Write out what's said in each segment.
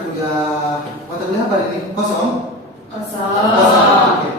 mata kuliah apa ini? Kosong? Kosong. Oke.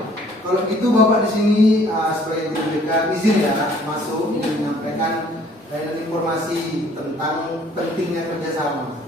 Kalau gitu Bapak di sini sebagai guru BK izin ya masuk ingin menyampaikan layanan informasi tentang pentingnya kerjasama.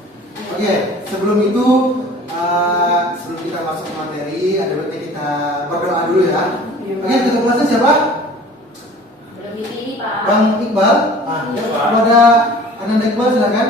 Oke, sebelum itu sebelum kita masuk ke materi ada baiknya kita berdoa dulu ya. Oke, ketua kelasnya siapa? Belum dipilih, Pak. Bang Iqbal. Kepada Ananda Iqbal silakan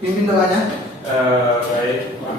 pimpin doanya. Baik, Pak.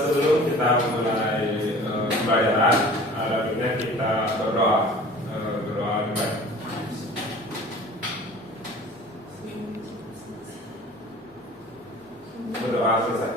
Sebelum kita mulai pembelajaran, baiknya kita berdoa. Berdoa baik. Berdoa selesai.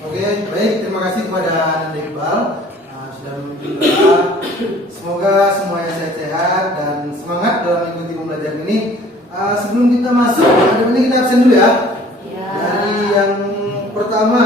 Oke, baik. Terima kasih kepada Ananda Iqbal sudah memimpin doa. Semoga semuanya sehat-sehat dan semangat dalam mengikuti pembelajaran ini. Sebelum kita masuk, ada baiknya kita absen dulu ya. Ya. Dari yang pertama,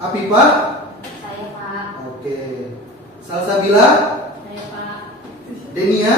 Apipa. Saya, Pak. Oke. Salsabila. Saya, Pak. Denia.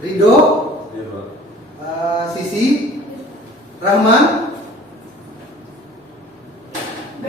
Rido. Sisi. Rahman.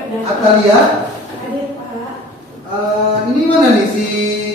Atalia. Ini mana nih si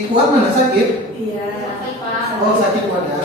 Kuat mana sakit? Sakit, Pak. Oh sakit Kuat ya.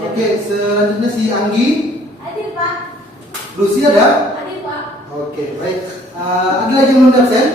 Oke, selanjutnya si Anggi. Hadir, Pak. Lucy ada? Hadir, Pak. Oke, baik. Ada lagi yang belum absen?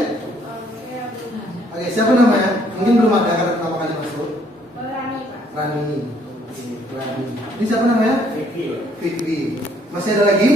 Oke, siapa namanya? Mungkin belum ada karena pertama kali masuk. Rani, Pak. Rani. Rani. Ini siapa namanya? Fikri. Masih ada lagi?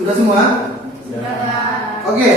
Sudah semua? Oke.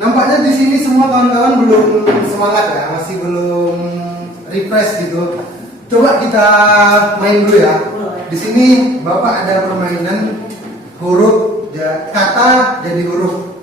Nampaknya di sini semua kawan-kawan belum semangat ya, masih belum refresh gitu. Coba kita main dulu ya. Di sini Bapak ada permainan huruf kata jadi huruf.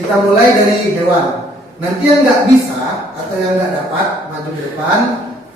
Kita mulai dari hewan. Nanti yang nggak bisa atau yang nggak dapat maju ke depan,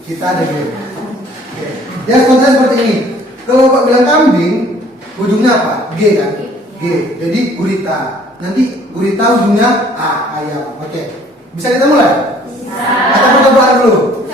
kita ada game. Oke. Ya konsepnya seperti ini. Kalau Bapak bilang kambing, ujungnya apa? G kan? G. Jadi gurita. Nanti gurita ujungnya A, ayam. Oke. Bisa kita mulai? Bisa. Atau percobaan dulu?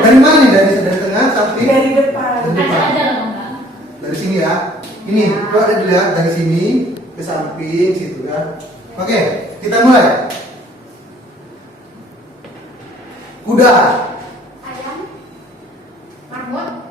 Dari mana nih? Dari tengah sampai Dari depan. dari depan. Ada, Bang. Dari sini ya. Ini coba dilihat dari sini ke samping situ ya. Oke, kita mulai. Kuda. Ayam. Marmut.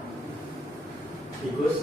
Tikus.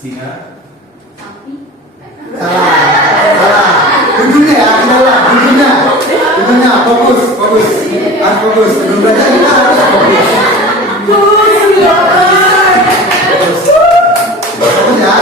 Singa. Sapi. Salah. Ujungnya ya, ujungnya. Fokus. Harus fokus. Sebelum belajar kita harus fokus. Fokus ya.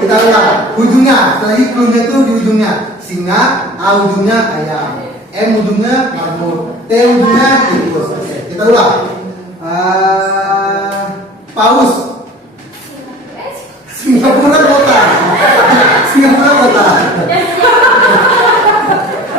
Kita ulang. Ujungnya, lagi cluenya itu di ujungnya. Singa, A ujungnya ayam, M ujungnya marmut, T ujungnya tikus. Oke, kita ulang. Paus. Singapura kota.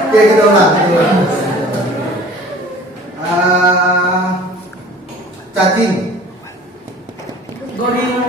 Oke, kita ulang. Cacing. Gorila.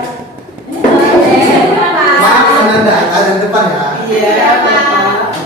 Maaf Ananda, ada di depan ya. Iya, Pak.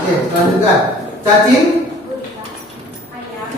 Oke, lanjutkan. Cacing. Ayam.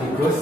Tikus.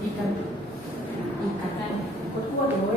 Ikan.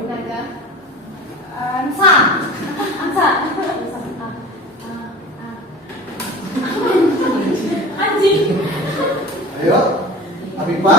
Naga. Angsa. Anjing. Ayo. Apipa.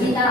Kita.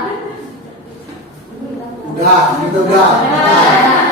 Udah.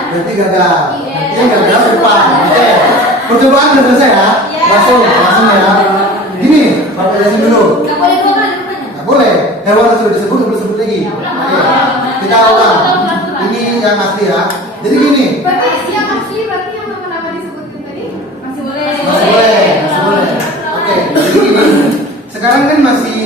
Berarti gagal. Nanti gagal depan. Oke. Percobaan udah selesai ya. Langsung ya. Gini, Bapak jelasin dulu. Nggak boleh dua kali depannya. Nggak boleh. Hewan yang sudah disebut nggak boleh sebut lagi. Oke. Kita ulang. Ini yang asli ya. Jadi gini. Berarti yang asli berarti yang nama disebutin tadi masih boleh. Masih boleh. Oke. Jadi gini. Sekarang kan masih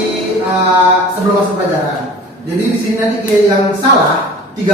sebelum masuk pelajaran. Jadi di sini nanti yang salah 3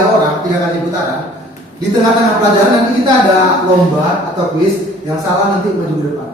kali putaran. Di tengah-tengah pelajaran nanti kita ada lomba atau kuis. Yang salah nanti maju ke depan.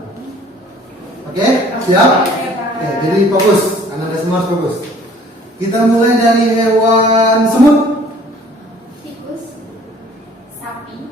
Oke? Siap? Oke, jadi fokus. Anda semua harus fokus. Kita mulai dari hewan semut. Tikus. Sapi.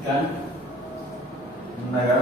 Ikan. Naga.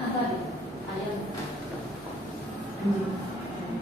Atau ayam.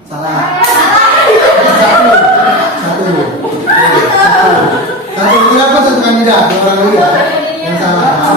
Salah. Satu. Satu. Satu. Kenapa satu kandidat? Dua orang dulu ya. Yang salah.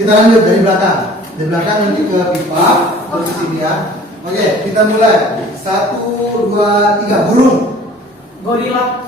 Kita lanjut dari belakang. Dari belakang nanti ke pipa posisi dia. Oke, kita mulai. 1, 2, 3. Burung. Gorila.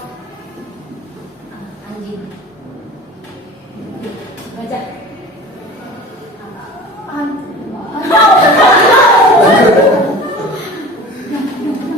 Anjing. Gajah.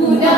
Kuda.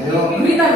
Ayo. Gurita.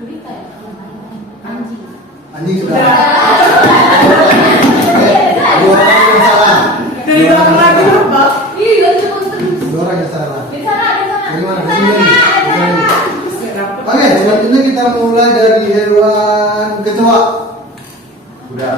Gurita ya? Anjing. Anjing sudah. Oke, dua orang yang salah. Dari belakang lagi apa? Iya, terus. Dua orang yang salah. Di sana. Dari mana? Di Dari sana. sini. Dari sini. Saya dapet. Oke, selanjutnya kita mulai dari hewan kecoa. Kuda.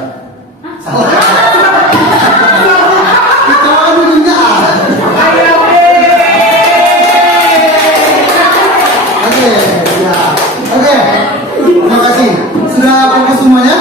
Salah. Kecoa dulunya. Ayam. Oke, ya. Oke. Terima kasih. Sudah fokus semuanya?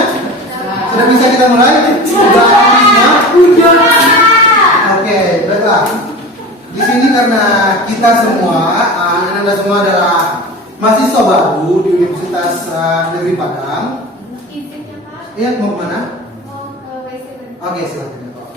Sudah bisa kita mulai? Sudah semua? Oke, baiklah. Di sini karena kita semua, Anda semua adalah mahasiswa baru di Universitas Negeri Padang. Izinnya Pak, Iya, mau kemana? mau ke WC tadi. Oke, silakan ya, Pak.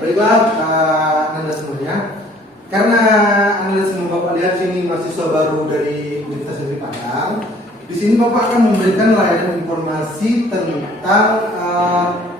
Baiklah, Anda semuanya. Karena Anda semua Bapak lihat sini mahasiswa baru dari Universitas Negeri Padang. Di sini Bapak akan memberikan layanan informasi tentang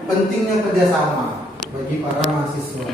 pentingnya kerjasama bagi para mahasiswa.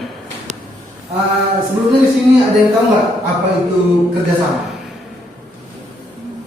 Sebelumnya di sini ada yang tahu nggak apa itu kerjasama?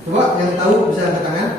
Coba yang tahu bisa angkat tangan.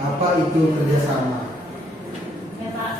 Apa itu kerjasama? Ya, Pak.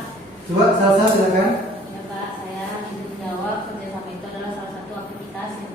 Coba Salsa silakan. Ya, Pak, saya ingin menjawab kerjasama itu adalah salah satu aktivitas yang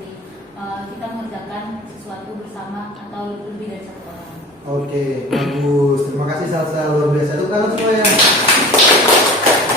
kita mengerjakan sesuatu bersama atau lebih dari satu orang. Oke, bagus. Terima kasih Salsa, luar biasa. Tepuk tangan semuanya.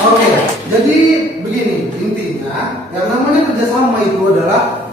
Oke, jadi begini intinya, yang namanya kerjasama itu adalah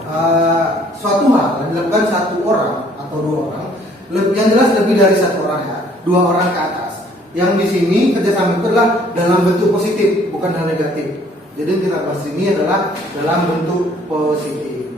suatu hal yang dilakukan satu orang atau dua orang, yang jelas lebih dari satu orang ya, dua orang ke atas. Yang di sini kerjasama itu adalah dalam bentuk positif, bukan hal negatif. Jadi yang kita bahas ini adalah dalam bentuk positif,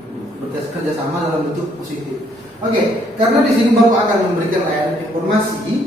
kerjasama dalam bentuk positif. Oke, karena di sini Bapak akan memberikan layanan informasi,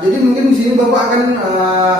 jadi mungkin di sini Bapak akan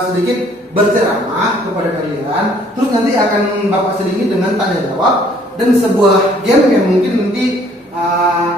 sedikit berceramah kepada kalian, terus nanti akan Bapak selingi dengan tanya jawab dan sebuah game yang mungkin nanti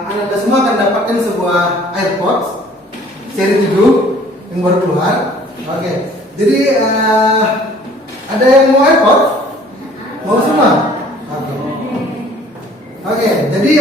Anda semua akan dapatkan sebuah AirPods seri 7 yang baru keluar. Oke, jadi ada yang mau AirPods? Mau semua? Oke, jadi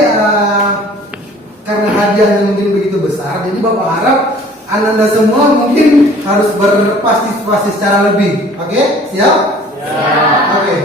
karena hadiahnya mungkin begitu besar, jadi Bapak harap Anda semua mungkin harus berpartisipasi secara lebih. Oke, siap? Siap. Oke.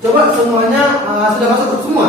Coba semuanya sudah masuk grup semua?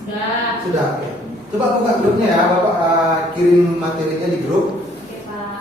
Sudah. Sudah. Oke. Coba buka grupnya ya, Bapak kirim materinya di grup. Oke, Pak.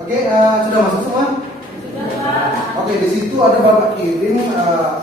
Oke, sudah masuk semua? Sudah, Pak. Oke, di situ ada Bapak kirim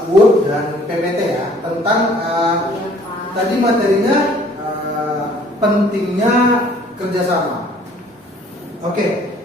Word dan PPT ya tentang Iya, Pak. tadi materinya pentingnya kerjasama. Oke,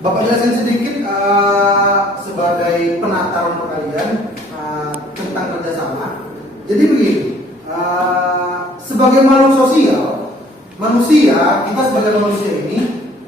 Bapak jelasin sedikit sebagai penata untuk kalian tentang kerjasama. Jadi begini, sebagai makhluk sosial, manusia, kita sebagai manusia ini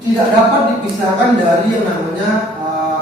tidak dapat dipisahkan dari yang namanya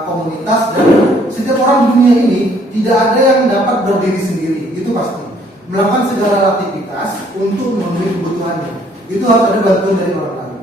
komunitas, dan setiap orang di dunia ini tidak ada yang dapat berdiri sendiri, itu pasti melakukan segala aktivitas untuk memenuhi kebutuhannya. Itu harus ada bantuan dari orang lain.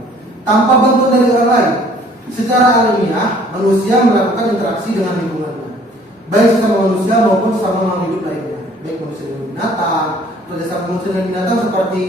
Tanpa bantuan dari orang lain, secara alamiah manusia melakukan interaksi dengan lingkungannya, baik sesama manusia maupun sesama makhluk hidup lainnya, baik manusia dengan binatang. Kerjasama manusia dengan binatang seperti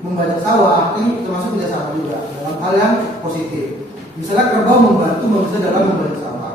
membajak sawah ini termasuk kerjasama juga dalam hal yang positif. Misalnya kerbau membantu manusia dalam membajak sawah.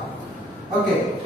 Oke,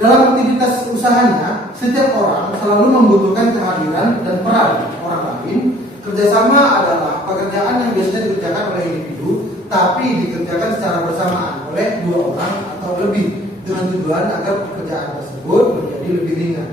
dalam aktivitas usahanya, setiap orang selalu membutuhkan kehadiran dan peran orang lain. Kerjasama adalah pekerjaan yang biasanya dikerjakan oleh individu, tapi dikerjakan secara bersamaan oleh dua orang atau lebih, dengan tujuan agar pekerjaan tersebut menjadi lebih ringan.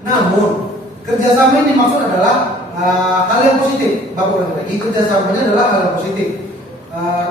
Namun, kerjasama kerjasama ini maksud adalah hal yang positif. Bapak ulangi lagi, kerjasamanya adalah hal yang positif.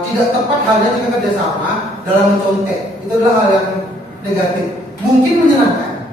Tidak tepat halnya jika kerjasama dalam mencontek, itu adalah hal yang negatif. Mungkin menyenangkan,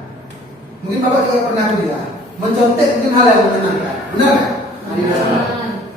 mungkin Bapak juga pernah bilang mencontek mungkin hal yang menyenangkan, benar nggak?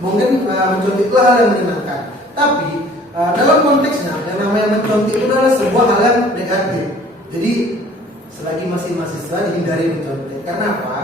Mungkin mencontek itu hal yang menyenangkan, tapi dalam konteksnya yang namanya mencontek itu adalah sebuah hal yang negatif. Jadi selagi masih mahasiswa dihindari mencontek. Karena apa?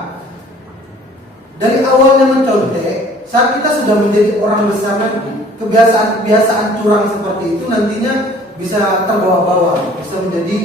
Dari awalnya mencontek, saat kita sudah menjadi orang besar nanti, kebiasaan curang seperti itu nantinya bisa terbawa-bawa, bisa menjadi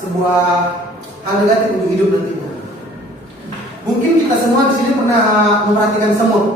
sebuah hal negatif untuk hidup nantinya. Mungkin kita semua di sini pernah memperhatikan semut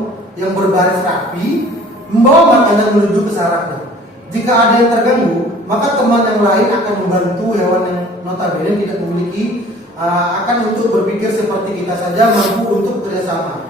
yang berbaris rapi, membawa makannya menuju ke sarangnya. Jika ada yang terganggu, maka teman yang lain akan membantu hewan yang notabene tidak memiliki akan untuk berpikir seperti kita saja mampu untuk bekerjasama.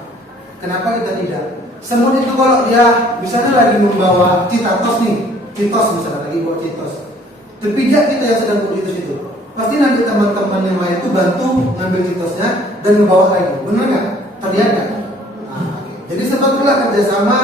Kenapa kita tidak? Semut itu kalau dia misalnya lagi membawa citos misalnya lagi bawa citos, terpijak kita yang sedang bawa citos itu, pasti nanti teman-teman yang lain itu bantu ngambil citosnya dan membawa lagi, benar nggak? Terlihat nggak? Okay. Jadi sebetulnya kerjasama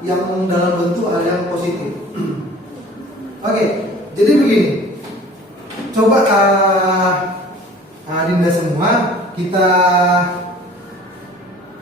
yang dalam bentuk hal yang positif. Oke, jadi begini, coba Dinda semua kita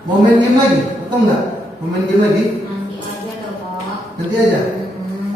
mau main game lagi atau enggak? Mau main game lagi? Nanti aja dong, Pak. Nanti aja.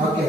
Oke.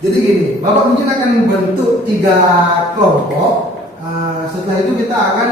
Jadi gini, Bapak mungkin akan bentuk 3 kelompok. Setelah itu kita akan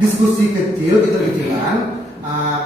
diskusi kecil-kecilan.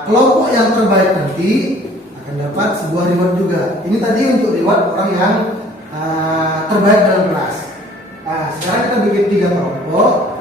Kelompok yang terbaik nanti akan dapat sebuah reward juga. Ini tadi untuk reward orang yang terbaik dalam kelas. Sekarang kita bikin 3 kelompok.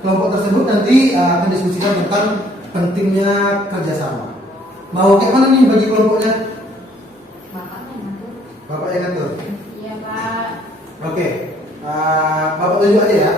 Kelompok tersebut nanti akan diskusikan tentang pentingnya kerjasama. Mau kayak mana nih bagi kelompoknya? Bapak yang ngatur. Iya, Pak. Oke, Bapak tunjuk aja ya.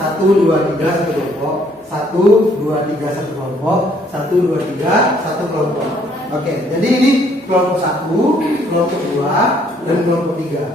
1, 2, 3 satu kelompok. 1, 2, 3 satu kelompok. 1, 2, 3 satu kelompok. Oke, jadi ini kelompok 1, kelompok 2, dan kelompok 3.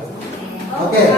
Oke,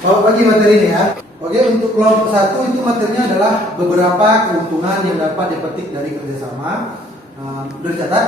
Bapak bagi materi ini ya. Oke, untuk kelompok 1 itu materinya adalah beberapa keuntungan yang dapat dipetik dari kerjasama. Sudah dicatat?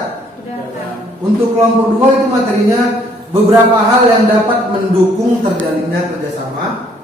Untuk kelompok 2 itu materinya beberapa hal yang dapat mendukung terjalinnya kerjasama.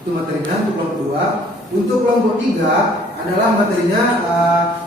Itu materinya untuk kelompok 2. Untuk kelompok 3 adalah materinya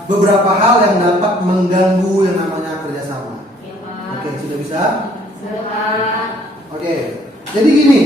beberapa hal yang dapat mengganggu yang namanya kerjasama. Iya, Pak. Oke, sudah bisa? Sudah, Pak. Oke, jadi gini,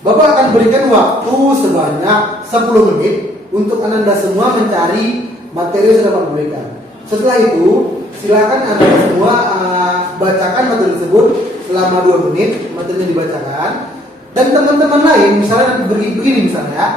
Bapak akan berikan waktu sebanyak 10 menit untuk Anda semua mencari materi yang sudah Bapak berikan. Setelah itu, silakan Anda semua bacakan materi tersebut selama 2 menit, materinya dibacakan. Dan teman-teman lain, misalnya begini misalnya ya,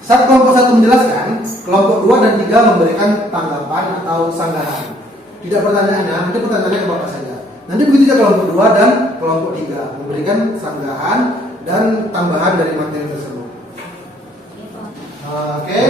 saat kelompok 1 menjelaskan, kelompok 2 dan 3 memberikan tanggapan atau sanggahan. Tidak pertanyaannya, nanti pertanyaannya ke Bapak saja. Nanti begitu juga kelompok 2 dan kelompok 3 memberikan sanggahan dan tambahan dari materi tersebut. Oke,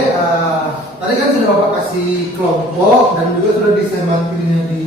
tadi kan sudah Bapak kasih kelompok dan juga sudah di-share materinya di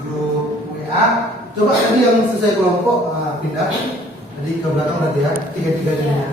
grup WA. Coba tadi yang selesai kelompok pindah. Jadi ke belakang berarti ya, 3-3-nya.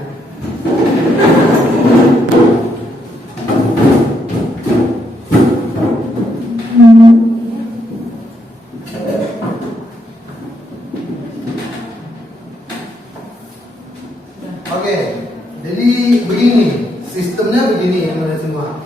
Oke, jadi begini, sistemnya begini ya teman semua.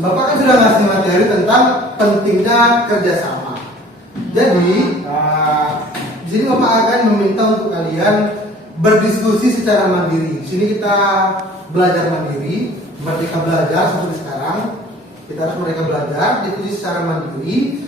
Bapak kan sudah ngasih materi tentang pentingnya kerjasama. Jadi di sini Bapak akan meminta untuk kalian berdiskusi secara mandiri. Di sini kita belajar mandiri, merdeka belajar seperti sekarang. Kita harus merdeka belajar, diskusi secara mandiri.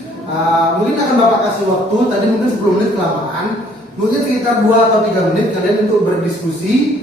Mungkin akan Bapak kasih waktu, tadi mungkin 10 menit kelamaan. Mungkin sekitar 2 atau 3 menit kalian untuk berdiskusi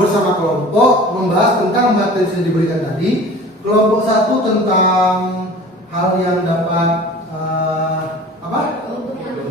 bersama kelompok membahas tentang materi yang diberikan tadi. Kelompok 1 tentang hal yang dapat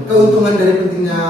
keuntungan dari pentingnya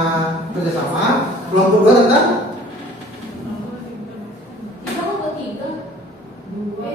kerjasama. Kelompok 2 tentang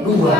dua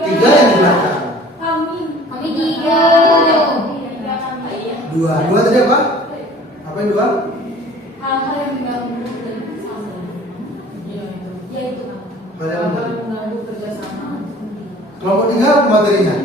3 yang diberikan. Kami 3. 2 tadi apa? Apa yang 2? Hal-hal yang mengganggu kerjasama. Yaitu Hal yang mengganggu. mengganggu kerjasama. Kelompok 3 apa materinya?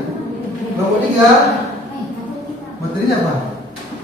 Kelompok 3 materinya apa?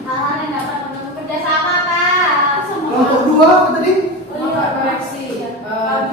Hal-hal yang dapat mendukung kerjasama, Pak. Kelompok 2 apa tadi? Koreksi.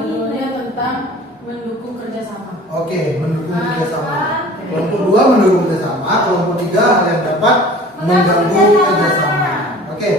Judulnya tentang mendukung kerjasama. Oke, mendukung kerjasama. Kelompok 2 mendukung kerjasama, kelompok 3 hal yang dapat mengganggu kerjasama. Oke,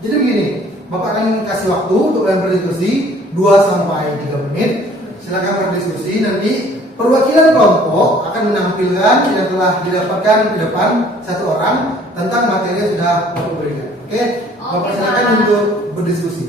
jadi begini, Bapak akan kasih waktu untuk kalian berdiskusi 2 sampai 3 menit. Silakan berdiskusi, nanti perwakilan kelompok akan menampilkan yang telah didapatkan di depan satu orang tentang materi yang sudah Bapak berikan. Oke, Bapak silakan untuk berdiskusi.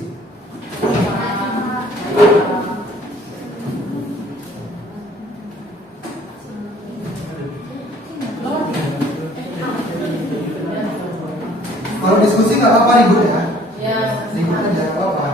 Kalau diskusi nggak apa-apa ribut ya. Ya. Ribut aja nggak apa-apa.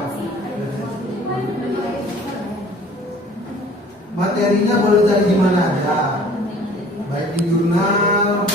Materinya boleh cari di mana aja, baik di jurnal,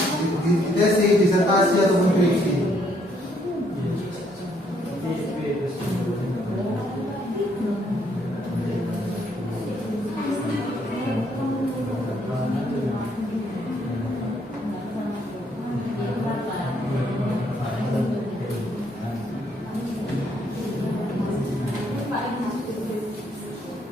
di tesis, disertasi ataupun skripsi.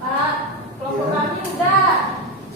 Pak, kelompok kami udah.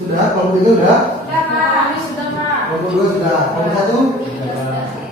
Sudah, kelompok 3 udah, Ya, Pak. Kami sudah, Pak. kelompok 2 sudah, kelompok 1.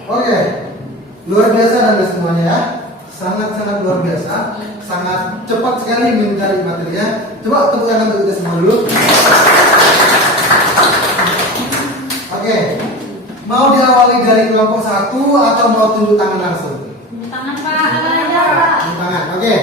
Oke, luar biasa Anda semuanya ya, sangat-sangat luar biasa, sangat cepat sekali mencari materinya. Coba tepuk tangan untuk kita semua dulu. Oke, mau diawali dari kelompok 1 atau mau tunjuk tangan langsung? Tangan, Pak. Ya, Pak. Tunjuk tangan, oke.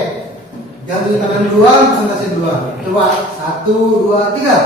Yang tunjuk tangan duluan, presentasi duluan. Coba 1, 2, 3.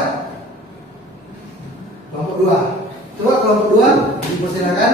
Kelompok 2. Coba kelompok 2 dipersilakan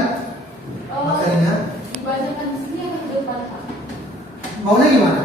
materinya. Dibacakan di sini atau di depan, Pak? Maunya gimana?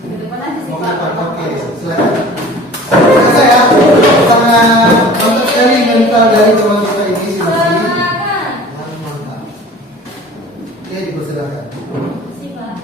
Di depan aja sih, Mau Pak. ke depan? Oke, silakan. Biasa ya, sangat mantap sekali mental dari teman kita ini Sinasi. Silakan. Yang mantap. Oke, dipersilakan. Sih, Pak.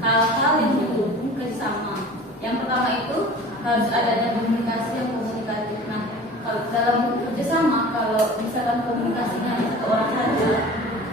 Hal-hal yang mendukung kerjasama. Yang pertama itu harus adanya komunikasi yang komunikatif. Nah, kalau dalam kerjasama, kalau misalkan komunikasinya hanya satu orang saja,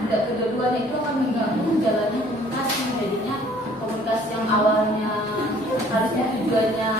tidak kedua-duanya itu akan mengganggu jalannya komunikasi. Jadinya komunikasi yang awalnya harusnya tujuannya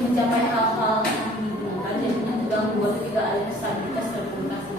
mencapai hal-hal yang diinginkan, jadinya terganggu atau tidak ada stabilitas dalam komunikasi.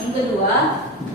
Yang kedua,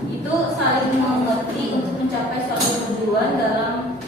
itu saling mengerti untuk mencapai suatu tujuan dalam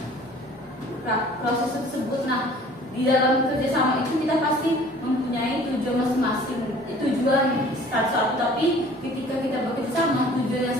proses tersebut. Nah, di dalam kerjasama itu kita pasti mempunyai tujuan masing-masing, tujuan satu-satu, tapi ketika kita bekerja sama, tujuan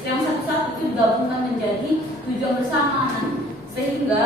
yang satu-satu itu digabungkan menjadi tujuan bersama. Nah, sehingga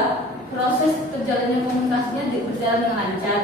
proses terjalannya komunikasinya berjalan dengan lancar.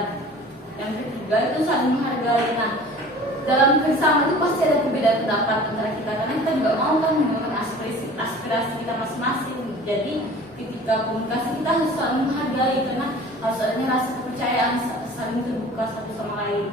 Yang ketiga itu saling menghargai. Nah, dalam kerjasama itu pasti ada perbedaan pendapat antara kita, karena kita juga mau kan menggunakan aspirasi kita masing-masing. Jadi ketika komunikasi kita harus saling menghargai, karena harus adanya rasa kepercayaan, saling terbuka satu sama lain.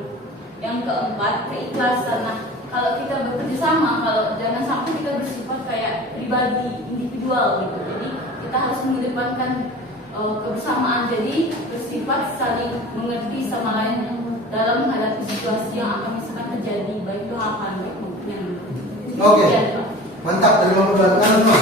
Yang keempat, keikhlasan. Nah, kalau kita bekerja sama, kalau jangan sampai kita bersifat kayak pribadi individual gitu. Jadi kita harus mengedepankan kebersamaan, jadi bersifat saling mengerti sama lain dalam menghadapi situasi yang akan misalkan terjadi, baik itu apa yang Oke, mantap dari kelompok 2 kan semua.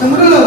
Tunggu dulu.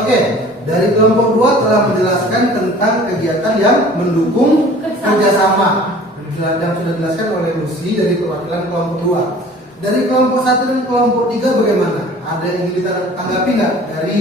Oke, dari kelompok 2 telah menjelaskan tentang kegiatan yang mendukung kerjasama yang sudah dijelaskan oleh Lucy dari perwakilan kelompok 2. Dari kelompok 1 dan kelompok 3 bagaimana? Ada yang ingin ditanggapi nggak dari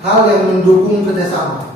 hal yang mendukung kerjasama?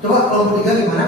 Coba kelompok 3 gimana?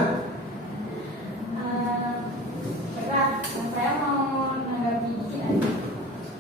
Saya mau menanggapi dikit aja.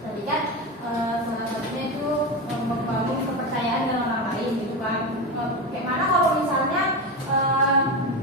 Tadi kan salah satunya itu membangun kepercayaan dengan orang lain gitu kan. Gimana kalau misalnya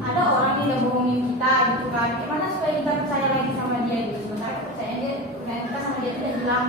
ada orang yang udah bohongin kita gitu kan? Gimana supaya kita percaya lagi sama dia gitu? Sementara kepercayaan kita sama dia itu udah hilang.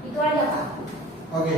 Itu aja, Pak. Oke,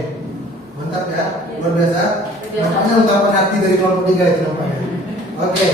mantap ya, luar biasa. biasa. Nampaknya ungkapan hati dari kelompok 3 itu nampaknya. Oke.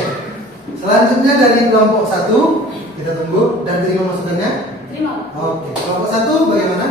Selanjutnya dari kelompok 1 kita tunggu dan terima masukannya. Terima. Oke. Kelompok 1 bagaimana?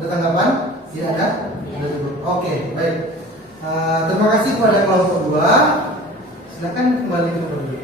Ada tanggapan? Tidak ada? Sudah cukup. Oke, baik. Terima kasih kepada kelompok 2. Silakan kembali ke kelompok 2.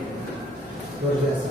Luar biasa.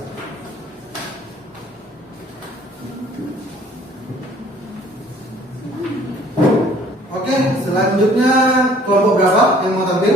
Oke, selanjutnya kelompok berapa yang mau tampil?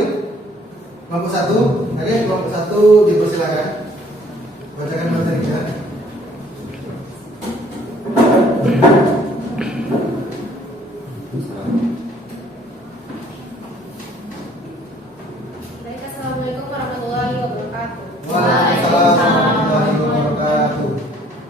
Kelompok 1. Oke, kelompok 1 dipersilakan. Bacakan materinya. Baik, assalamualaikum warahmatullahi wabarakatuh. Waalaikumsalam warahmatullahi wabarakatuh.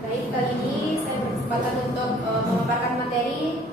Baik, kali ini saya berkesempatan untuk memaparkan materi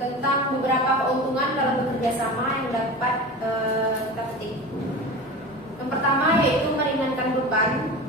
tentang beberapa keuntungan dalam bekerja sama yang dapat kita petik. Yang pertama yaitu meringankan beban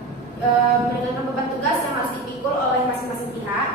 tugas yang harus dipikul oleh masing-masing pihak.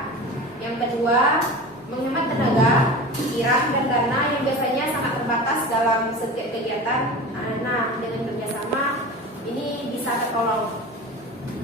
Yang kedua, menghemat tenaga, pikiran, dan dana yang biasanya sangat terbatas dalam setiap kegiatan. Nah, dengan kerjasama ini bisa tertolong.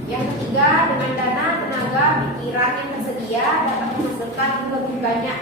Yang ketiga, dengan dana, tenaga, pikiran yang tersedia dapat menghasilkan lebih banyak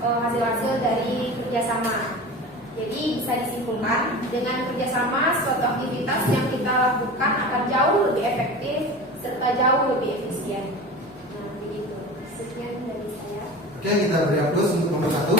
hasil-hasil dari kerjasama. Jadi bisa disimpulkan dengan kerjasama suatu aktivitas yang kita lakukan akan jauh lebih efektif serta jauh lebih efisien. Nah, begitu. Sekian dari saya. Oke, kita beri aplaus untuk nomor 1.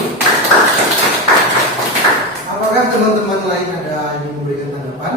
Apakah teman-teman lain ada yang memberikan tanggapan?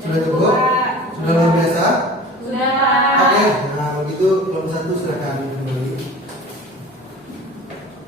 Sudah cukup? Sudah luar biasa? Sudah, Pak. Oke, nah begitu kelompok 1 silakan kembali.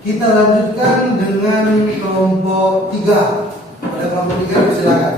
Kita lanjutkan dengan kelompok 3. Pada kelompok 3 silakan.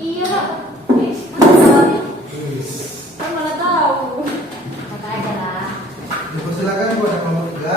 Iya, Pak. Tulis. Kan malah tahu. Kata aja lah. Dipersilakan kepada kelompok 3.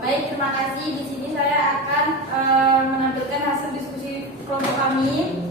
Baik, terima kasih. Di sini saya akan menampilkan hasil diskusi kelompok kami,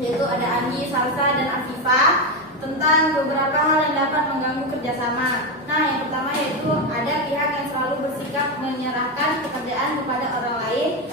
yaitu ada Andi, Salsa, dan Afifah tentang beberapa hal yang dapat mengganggu kerjasama. Nah, yang pertama yaitu ada pihak yang selalu bersikap menyerahkan pekerjaan kepada orang lain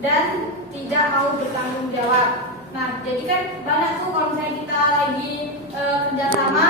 dan tidak mau bertanggung jawab. Nah, jadi kan banyak tuh kalau misalnya kita lagi kerjasama,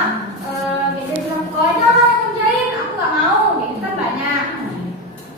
biasanya bilang, "Kau aja lah yang kerjain, aku nggak mau." Gitu kan banyak.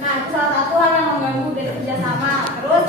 Nah, itu salah satu hal yang mengganggu dari kerjasama. Terus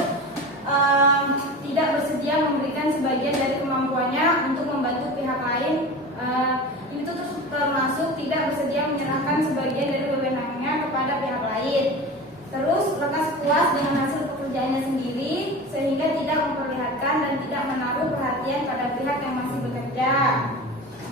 tidak bersedia memberikan sebagian dari kemampuannya untuk membantu pihak lain. Itu termasuk tidak bersedia menyerahkan sebagian dari wewenangnya kepada pihak lain. Terus lekas puas dengan hasil pekerjaannya sendiri sehingga tidak memperlihatkan dan tidak menaruh perhatian pada pihak yang masih bekerja.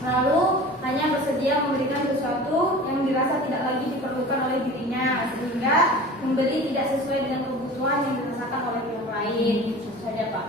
Lalu hanya bersedia memberikan sesuatu yang dirasa tidak lagi diperlukan oleh dirinya sehingga memberi tidak sesuai dengan kebutuhan yang dirasakan oleh pihak lain. Itu saja, Pak.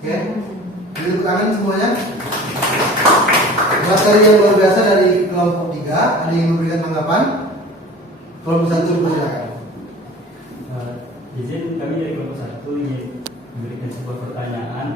Oke. Beri tepuk tangan semuanya. Materi yang luar biasa dari kelompok 3. Ada yang memberikan tanggapan? Kelompok 1 dipersilakan. Izin kami dari kelompok 1 ingin memberikan sebuah pertanyaan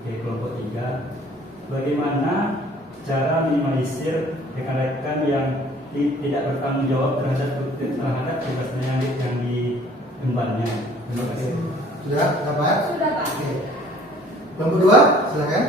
ke kelompok 3. Bagaimana cara minimalisir rekan-rekan yang tidak bertanggung jawab terhadap tugasnya yang diembannya? Terima kasih. Sudah dapat? Sudah, Pak. Oke. Kelompok 2 silakan.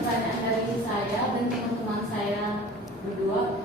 Pertanyaan dari saya dan teman-teman saya berdua,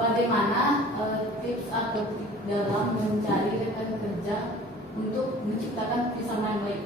bagaimana tips atau trik dalam mencari rekan kerja untuk menciptakan kerjasama yang baik?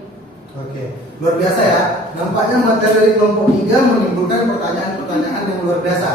Oke, luar biasa ya. Nampaknya materi dari kelompok 3 menimbulkan pertanyaan-pertanyaan yang luar biasa.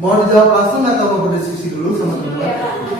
Mau dijawab langsung atau mau berdiskusi dulu sama teman-teman?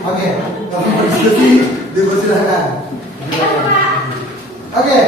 Oke, kalau mau berdiskusi dipersilahkan. Oke,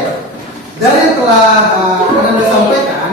dari yang telah Anda sampaikan,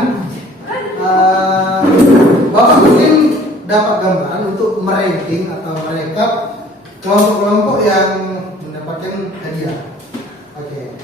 Bapak mungkin dapat gambaran untuk meranking atau merekap kelompok-kelompok yang mendapatkan hadiah. Oke.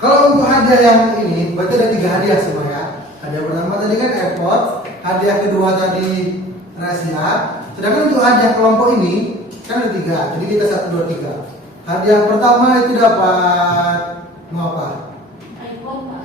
Kalau untuk hadiah yang ini, berarti ada 3 hadiah semuanya. Hadiah pertama tadi kan airport, hadiah kedua tadi rahasia. Sedangkan untuk hadiah kelompok ini kan ada 3. Jadi kita 1, 2, 3. Hadiah pertama itu dapat mau apa? iPhone, Pak.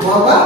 Mau apa?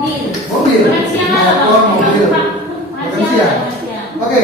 Mobil. Mobil. Makan siang, iPhone, mobil. Makan Makan siang. siang. Oke.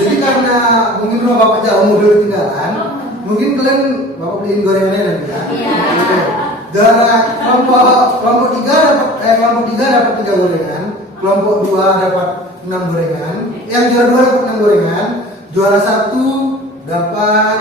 Jadi karena mungkin rumah bapak jauh modul ketinggalan, mungkin kalian bapak beliin gorengannya nanti ya. Iya. Jarak kelompok 3 dapat 3 gorengan, kelompok 2 dapat 6 gorengan, yang juara 2 dapat 6 gorengan, juara 1 dapat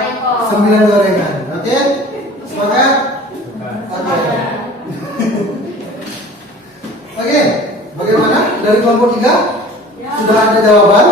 9 gorengan. Oke? Sepakat? Oke. Oke, bagaimana dari kelompok 3? Sudah ada jawaban?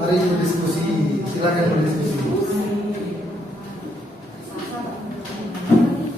Mari berdiskusi, silakan berdiskusi.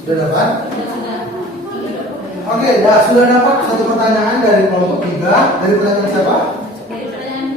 Sudah dapat? Oke, ya sudah dapat satu pertanyaan dari kelompok 3. Dari pertanyaan siapa? Dari pertanyaan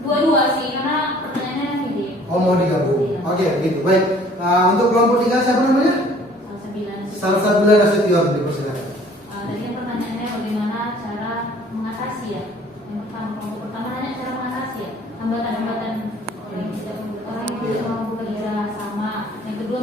dua sih, karena pertanyaannya ini. Oh, mau digabung. Oke, gitu. Baik. Untuk kelompok 3 siapa namanya? Salsabila Nasution, dipersilakan. Tadi yang pertanyaannya bagaimana cara mengatasi ya? Yang pertama, kelompok pertama nanya cara mengatasi ya, hambatan-hambatan orang yang tidak mampu kerja sama. Yang kedua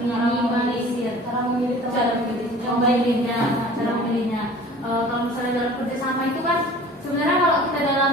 minimalisir cara memilihnya, cara memilihnya. Kalau misalnya dalam kerjasama itu kan sebenarnya kalau kita dalam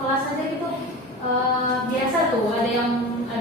kelas saja gitu biasa tuh ada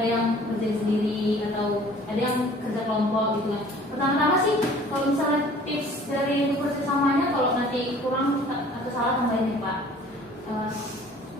yang kerja sendiri atau ada yang kerja kelompok gitu kan. Pertama-tama sih kalau misalnya tips dari kerjasamanya, kalau nanti kurang atau salah tambahin ya Pak.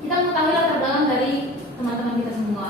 Kita mengetahui latar belakang dari teman-teman kita semua.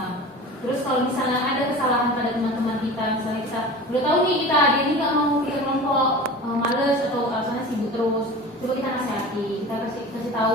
Terus kalau misalnya ada kesalahan pada teman-teman kita, misalnya kita udah tahu nih kita hari ini nggak mau kerja kelompok, males atau alasannya sibuk terus, coba kita nasihati, kita kasih tahu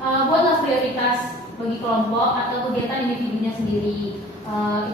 buatlah prioritas bagi kelompok atau kegiatan individunya sendiri.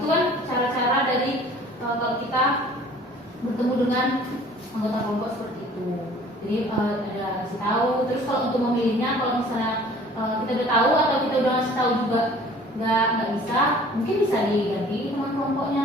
Itu kan cara-cara dari kalau kita bertemu dengan anggota kelompok seperti itu. Jadi ada kasih tahu. Terus kalau untuk memilihnya, kalau misalnya kita udah tahu atau kita udah ngasih tahu juga nggak bisa, mungkin bisa diganti teman kelompoknya.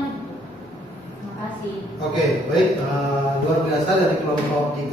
Terima kasih. Oke, baik. Luar biasa dari kelompok 3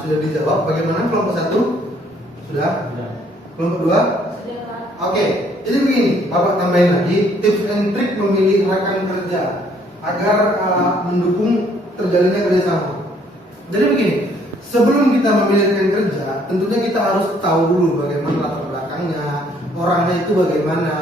sudah dijawab. Bagaimana kelompok 1? Sudah? Kelompok 2? Sudah Pak. Oke, jadi begini, Bapak tambahin lagi tips and trik memilih rekan kerja agar mendukung terjalinnya kerjasama. Jadi begini, sebelum kita memilih rekan kerja, tentunya kita harus tahu dulu bagaimana latar belakangnya, orangnya itu bagaimana.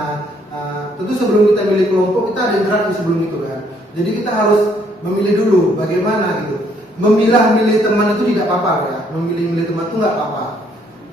Tentu sebelum kita milih kelompok, kita ada interaksi sebelum itu kan. Jadi kita harus memilih dulu bagaimana gitu. Memilah-milih teman itu tidak apa-apa ya, memilih-milih teman itu nggak apa-apa.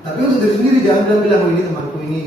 Tapi untuk diri sendiri jangan bilang oh ini temanku ini,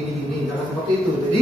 jangan seperti itu. Jadi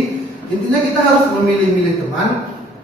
intinya kita harus memilih-milih teman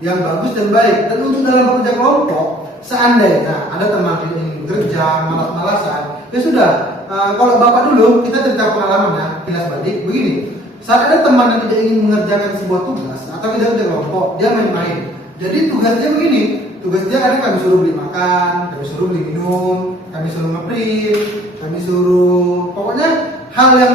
yang bagus dan baik. Dan untuk dalam bekerja kelompok, seandainya ada teman yang ingin bekerja, malas-malasan, ya sudah. Kalau Bapak dulu kita cerita pengalamannya, kilas balik begini. Saat ada teman yang tidak ingin mengerjakan sebuah tugas atau tidak kerja kelompok, dia main-main. Jadi tugasnya begini, tugas dia kadang kami suruh beli makan, kami suruh beli minum, kami suruh nge-print, kami suruh pokoknya hal yang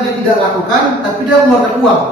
dia tidak lakukan tapi dia mengeluarkan uang.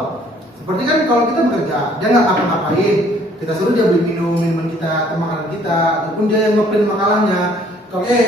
Seperti kan kalau kita bekerja, dia nggak ngapa-ngapain, kita suruh dia beli minuman kita atau makanan kita, ataupun dia yang nge-print makalannya. Oke,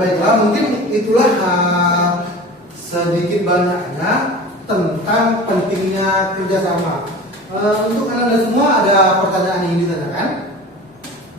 baiklah, mungkin itulah sedikit banyaknya tentang pentingnya kerjasama. Untuk anda semua ada pertanyaan yang ingin ditanyakan?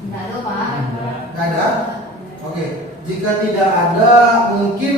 Tidak ada Pak. Nggak ada? Oke, jika tidak ada, mungkin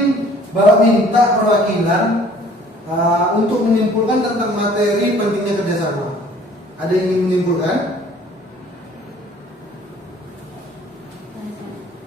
Bapak minta perwakilan untuk menyimpulkan tentang materi pentingnya kerjasama. Ada yang ingin menyimpulkan?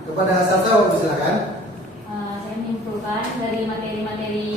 Kepada Salsa, silakan. Saya menyimpulkan dari materi-materi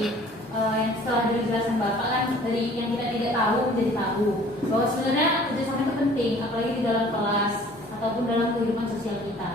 yang setelah dijelaskan Bapak kan, dari yang kita tidak tahu menjadi tahu bahwa sebenarnya kerjasama itu penting, apalagi di dalam kelas ataupun dalam kehidupan sosial kita.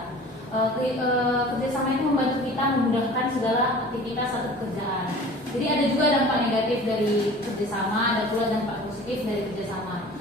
Kerjasama itu membantu kita memudahkan segala aktivitas atau pekerjaan. Jadi ada juga dampak negatif dari kerjasama, ada pula dampak positif dari kerjasama.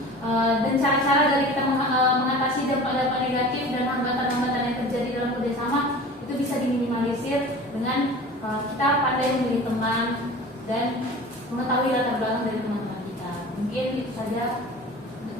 Dan cara-cara dari kita mengatasi dampak-dampak negatif dan hambatan-hambatan yang terjadi dalam kerjasama itu bisa diminimalisir dengan kita pandai memilih teman dan mengetahui latar belakang dari teman-teman kita. Mungkin itu saja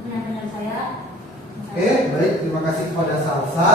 pertanyaan saya. Oke, baik, terima kasih kepada Salsa.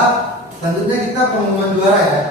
Selanjutnya kita pengumuman juara ya,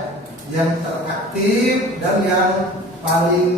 yang teraktif dan yang paling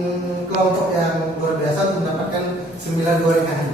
kelompok yang luar biasa mendapatkan 9 gorengan.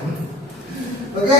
Oke,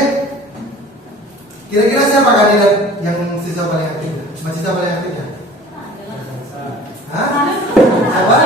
kira-kira siapa kandidat yang siswa paling aktif? Mahasiswa paling aktifnya? Hah? Apa?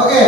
Oke,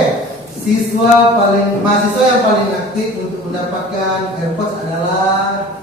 mahasiswa yang paling aktif untuk mendapatkan AirPods adalah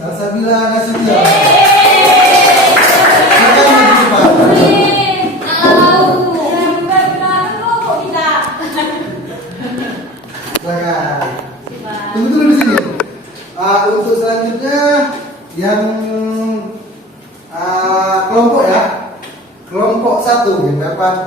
Salsabila Nasution. Silakan maju cepat. Silakan. Tunggu dulu di sini. Untuk selanjutnya yang kelompok ya. Kelompok 1 yang dapat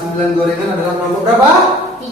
9 gorengan adalah kelompok berapa? 3.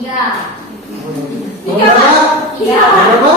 Kelompok berapa? Kelompok berapa?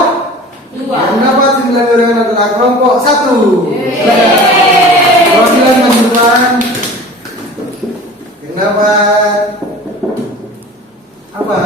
2. Yang dapat 9 gorengan adalah kelompok 1. Perwakilan majuan yang dapat apa?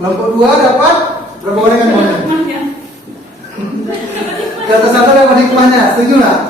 Kelompok 2 dapat berapa gorengan semuanya? Di atas satu dapat hikmahnya, setuju nggak?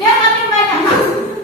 Biar makin banyak.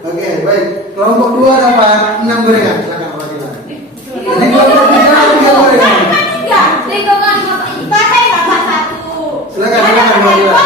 Oke, baik. Kelompok 2 dapat 6 gorengan. Silakan perwakilan. Jadi kelompok 3 dapat 3 gorengan. Silakan perwakilan.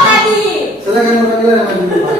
Silakan perwakilan yang maju depan.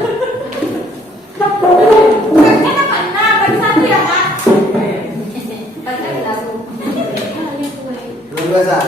Luar biasa.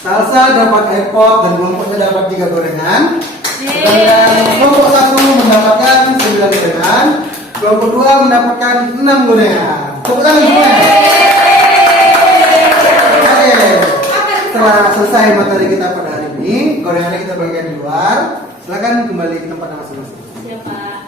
Salsa dapat AirPod dan kelompoknya dapat 3 gorengan. Sedangkan kelompok 1 mendapatkan 9 gorengan. Kelompok 2 mendapatkan 6 gorengan. Tepuk tangan semuanya. Oke. Setelah selesai materi kita pada hari ini, gorengannya kita bagikan di luar. Silakan kembali ke tempat masing-masing. Siapa?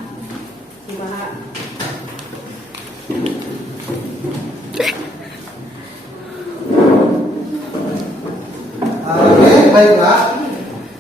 Oke, baiklah.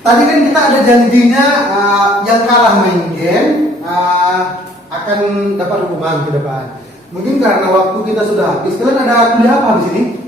Tadi kan kita ada janjinya yang kalah main game akan dapat hukuman ke depan. Mungkin karena waktu kita sudah habis. Kalian ada kuliah apa habis ini?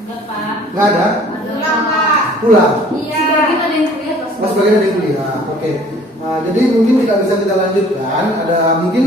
Enggak, Pak. Nggak ada? Pulang, Pak. Pulang. Sebagian ada yang kuliah, Pak. Mas bagian ada yang kuliah. Oke. Jadi mungkin tidak bisa kita lanjutkan. Ada mungkin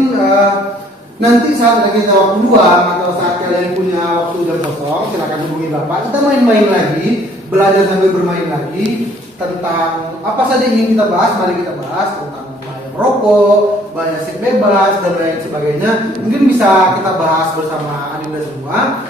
nanti saat ada kita waktu luang atau saat kalian punya waktu jam kosong, silakan hubungi Bapak. Kita main-main lagi, belajar sambil bermain lagi tentang apa saja yang ingin kita bahas. Mari kita bahas tentang bahaya merokok, bahaya seks bebas dan lain sebagainya. Mungkin bisa kita bahas bersama Adinda semua.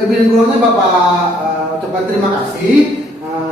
Lebih dan kurangnya Bapak ucapkan terima kasih.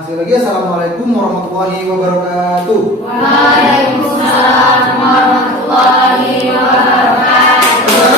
Sekali lagi assalamualaikum warahmatullahi wabarakatuh. Waalaikumsalam warahmatullahi wabarakatuh.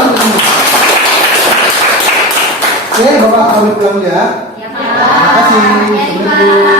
Oke, Bapak pamit pulang ya. Ya, Pak. Terima kasih. Assalamualaikum.